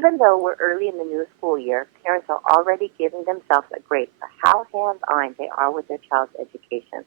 Even though we're early in the new school year, parents are already giving themselves a grade for how hands-on they are with their child's education.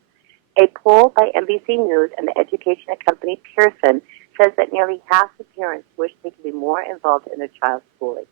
A poll by NBC News and the education company Pearson says that nearly half of parents wish they could be more involved in their child's schooling.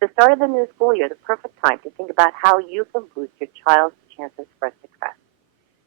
The start of the new school year is the perfect time to think about how you can boost your child's chances for success.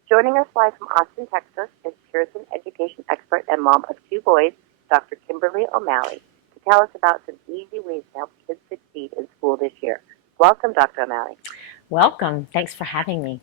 Joining us live from Austin, Texas, is Pearson education expert and mom of two boys, Dr. Kimberly O'Malley, to tell us about some easy ways to help kids succeed in school this year. Welcome, Dr. O'Malley. Welcome. Thanks for having me.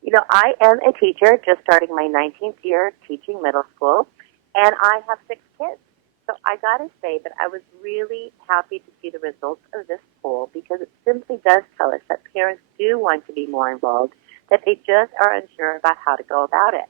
You know, I am a teacher just starting my 19th year teaching middle school, and I have 6 kids. So I got to say that I was really happy to see the results of this poll because it simply does tell us that parents do want to be more involved, that they just are unsure about how to go about it.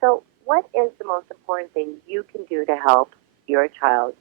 So what is the most important thing you can do to help your child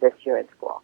this year in school?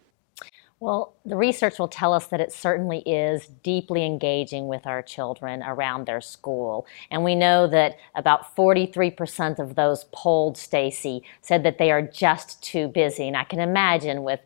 Well, the research will tell us that it certainly is deeply engaging with our children around their school. And we know that about 43% of those polled, Stacy, said that they are just too busy. And I can imagine with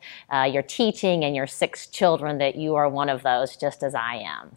your teaching and your 6 children that you are one of those, just as I am.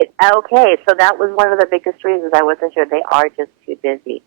Okay, so that was one of the biggest reasons I wasn't sure. They are just too busy.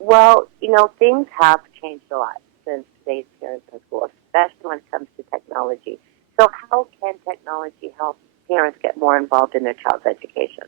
Well, you know, things have changed a lot since today's parents in school, especially when it comes to technology. So how can technology help parents get more involved in their child's education?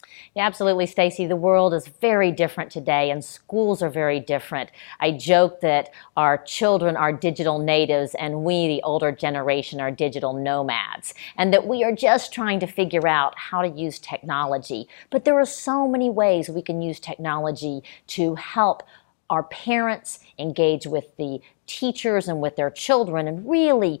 Yeah, absolutely, Stacy. The world is very different today, and schools are very different. I joke that our children are digital natives, and we, the older generation, are digital nomads, and that we are just trying to figure out how to use technology. But there are so many ways we can use technology to help our parents engage with the teachers and with their children and really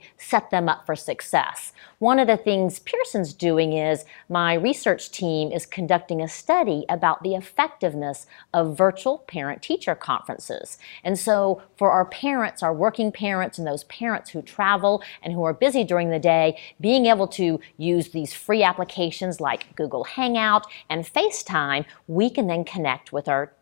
set them up for success. One of the things Pearson's doing is my research team is conducting a study about the effectiveness of virtual parent-teacher conferences. And so for our parents, our working parents and those parents who travel and who are busy during the day, being able to use these free applications like Google Hangout and FaceTime, we can then connect with our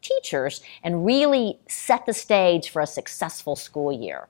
teachers and really set the stage for a successful school year.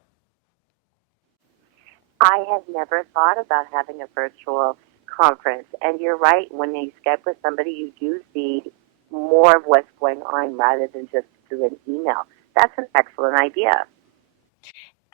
I have never thought about having a virtual conference, and you're right, when you Skype with somebody, you do see more of what's going on rather than just through an email. That's an excellent idea.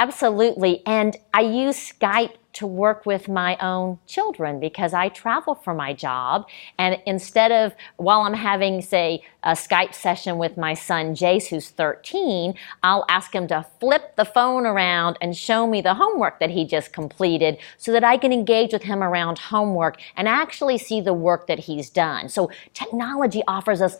Absolutely, and I use Skype to work with my own children because I travel for my job, and instead of, while I'm having, say, a Skype session with my son Jace, who's 13, I'll ask him to flip the phone around and show me the homework that he just completed so that I can engage with him around homework and actually see the work that he's done. So technology offers us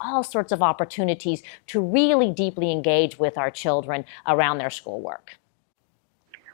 all sorts of opportunities to really deeply engage with our children around their schoolwork.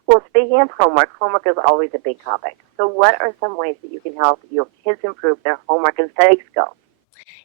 Well, speaking of homework is always a big topic. So what are some ways that you can help your kids improve their homework and study skills?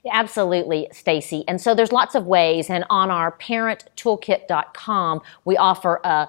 Yeah, absolutely, Stacy. And so there's lots of ways, and on our parenttoolkit.com, we offer a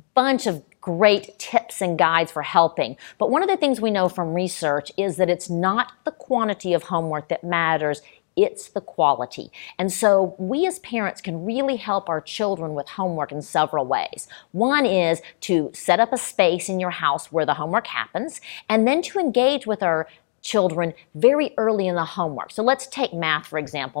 bunch of great tips and guides for helping. But one of the things we know from research is that it's not the quantity of homework that matters, it's the quality. And so we as parents can really help our children with homework in several ways. One is to set up a space in your house where the homework happens, and then to engage with our children very early in the homework. So let's take math, for example.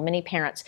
Many parents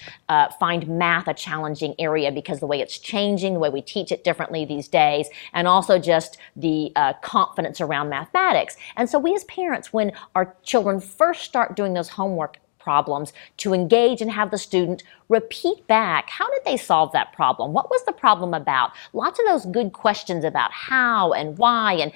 find math a challenging area because the way it's changing, the way we teach it differently these days, and also just the confidence around mathematics. And so we as parents, when our children first start doing those homework problems, to engage and have the student repeat back, how did they solve that problem? What was the problem about? Lots of those good questions about how and why and,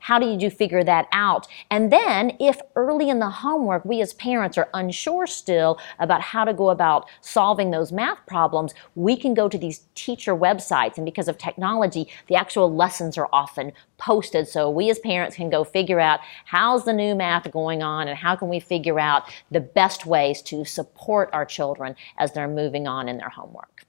how did you figure that out? And then if early in the homework we as parents are unsure still about how to go about solving those math problems, we can go to these teacher websites, and because of technology, the actual lessons are often posted, so we as parents can go figure out how's the new math going on and how can we figure out the best ways to support our children as they're moving on in their homework.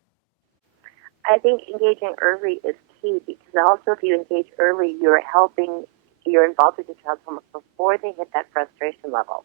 I think engaging early is key because also if you engage early, you're involved with your child's homework before they hit that frustration level.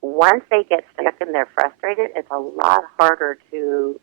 Once they get stuck and they're frustrated, it's a lot harder to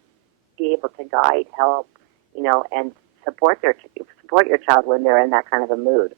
be able to guide, help, and support your child when they're in that kind of a mood.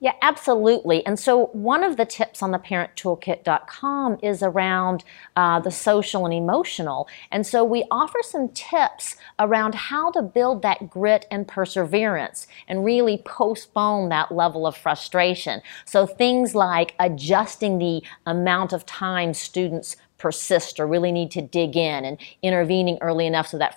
Yeah, absolutely. And so one of the tips on the parenttoolkit.com is around the social and emotional. And so we offer some tips around how to build that grit and perseverance and really postpone that level of frustration. So things like adjusting the amount of time students persist or really need to dig in and intervening early enough so that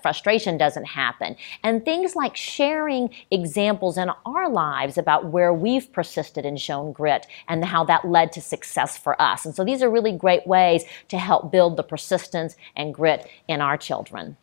frustration doesn't happen. And things like sharing examples in our lives about where we've persisted and shown grit and how that led to success for us. And so these are really great ways to help build the persistence and grit in our children.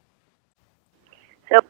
So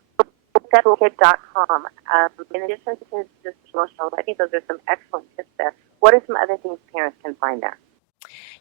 toolkit.com, in addition to just emotional, I think those are some excellent tips there. What are some other things parents can find there?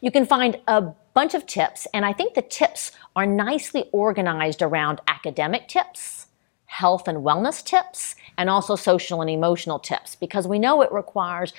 You can find a bunch of tips, and I think the tips are nicely organized around academic tips, health and wellness tips, and also social and emotional tips, because we know it requires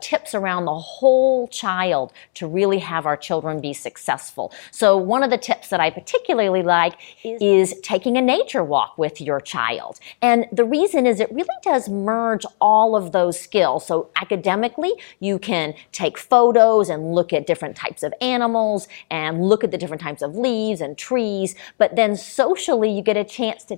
tips around the whole child to really have our children be successful. So one of the tips that I particularly like is taking a nature walk with your child. And the reason is it really does merge all of those skills. So academically, you can take photos and look at different types of animals and look at the different types of leaves and trees, but then socially, you get a chance to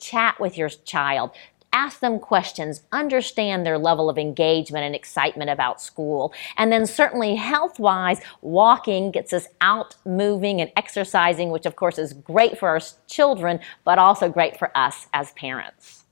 chat with your child, ask them questions, understand their level of engagement and excitement about school. And then certainly health-wise, walking gets us out moving and exercising, which of course is great for our children, but also great for us as parents.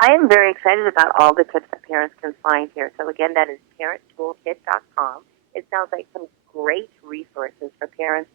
I am very excited about all the tips that parents can find here. So again, that is parenttoolkit.com. It sounds like some great resources for parents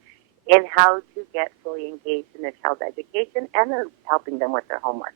in how to get fully engaged in their child's education and helping them with their homework.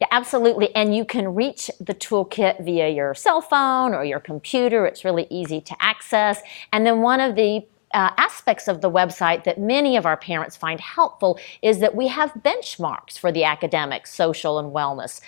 Yeah, absolutely. And you can reach the toolkit via your cell phone or your computer. It's really easy to access. And then one of the aspects of the website that many of our parents find helpful is that we have benchmarks for the academic, social, and wellness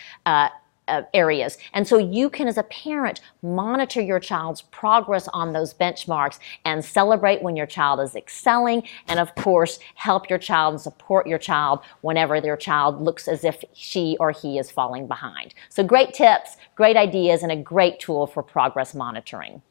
areas. And so you can, as a parent, monitor your child's progress on those benchmarks and celebrate when your child is excelling, and of course, help your child and support your child whenever their child looks as if she or he is falling behind. So great tips, great ideas, and a great tool for progress monitoring.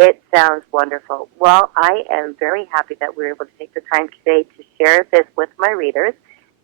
It sounds wonderful. Well, I am very happy that we were able to take the time today to share this with my readers.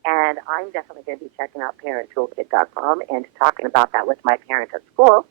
And I'm definitely going to be checking out parenttoolkit.com and talking about that with my parents at school.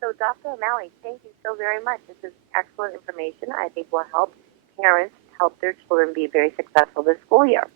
So Dr. O'Malley, thank you so very much. This is excellent information. I think will help parents help their children be very successful this school year.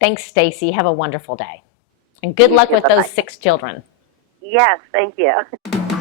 Thanks, Stacy. Have a wonderful day. And good luck with those 6 children. Yes, thank you.